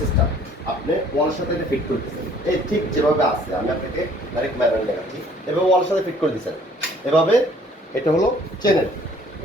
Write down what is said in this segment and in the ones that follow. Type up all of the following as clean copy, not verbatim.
System, আপনি ওয়ালের সাথে এটা ফিট করে দিচ্ছেন, এই ঠিক যেভাবে আছে আমি আপনাকে ডাইরেক্ট ম্যানুয়াল দেখাচ্ছি, এভাবে ওয়ালের সাথে ফিট করে দিচ্ছেন। এভাবে এটা হলো চেনের,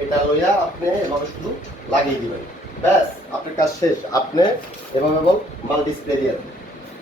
এটা লইয়া আপনি এভাবে শুধু লাগিয়ে দিবেন, ব্যাস আপনার কাজ শেষ। আপনি এভাবে বল মাল ডিসপ্লে দিয়ে দেন,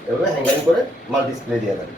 এভাবে হ্যাঙ্গারিং করে মাল ডিসপ্লে দিয়ে দেন।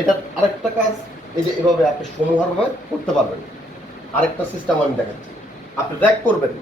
এটা আরেকটা কাজ, এই যে এভাবে আপনি সমূহভাবে করতে পারবেন। আরেকটা সিস্টেম আমি দেখাচ্ছি, আপনি র্যাক করবেন,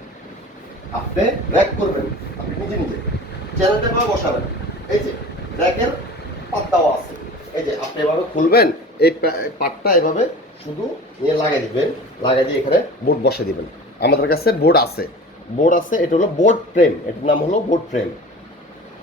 আপনি র্যাক করবেন, আপনি নিজে নিজে চ্যানেলটা এভাবে বসাবেন, এই যে র্যাকের পাত দেওয়া আছে, এই যে আপনি এভাবে খুলবেন, এই পাটটা এভাবে শুধু নিয়ে লাগাই দিবেন, লাগাই দিয়ে এখানে বোর্ড বসে দিবেন। আমাদের কাছে বোর্ড আছে, বোর্ড আছে, এটা হলো বোর্ড ফ্রেম, এটার নাম হলো বোর্ড ফ্রেম।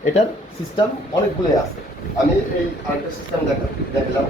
এটার সিস্টেম অনেকগুলোই আছে, আমি এই আরেকটা সিস্টেম দেখলাম।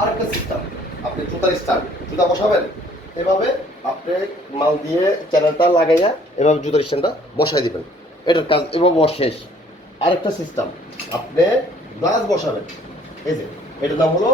আরেকটা সিস্টেম, আপনি জুতার স্ট্যান্ড, জুতা বসাবেন, এভাবে আপনি মাল দিয়ে চ্যানেলটা লাগাইয়া এভাবে জুতার স্ট্যান্ডটা বসাই দিবেন, এটার কাজ এভাবে শেষ। আরেকটা সিস্টেম, আপনি গ্লাস বসাবেন, এই যে এটার নাম হলো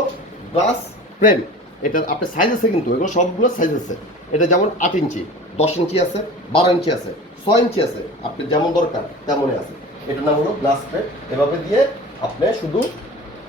গ্লাস ফ্রেম। এটার আপনার সাইজ আছে, কিন্তু এগুলো সবগুলো সাইজ আছে। এটা যেমন 8 ইঞ্চি, 10 ইঞ্চি আছে, 12 ইঞ্চি আছে, 6 ইঞ্চি আছে, আপনি যেমন দরকার তেমনই আছে। এটার নাম হলো গ্লাস ফ্রেম। এভাবে দিয়ে আপনি শুধু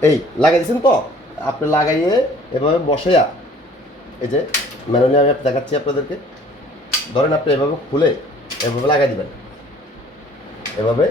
এই লাগাই দিয়েছেন তো, আপনি লাগাইয়ে এভাবে বসাইয়া, এই যে ম্যানুয়ালি আমি দেখাচ্ছি আপনাদেরকে, ধরেন আপনি এভাবে খুলে এভাবে লাগাই দিবেন, এভাবে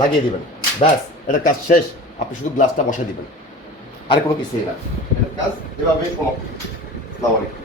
লাগিয়ে দিবেন, ব্যাস এটার কাজ শেষ। আপনি শুধু গ্লাসটা বসাই দিবেন, আর কোনো কিছুই না, এটার কাজ এভাবেই সমাপ্ত। আসসালামু আলাইকুম।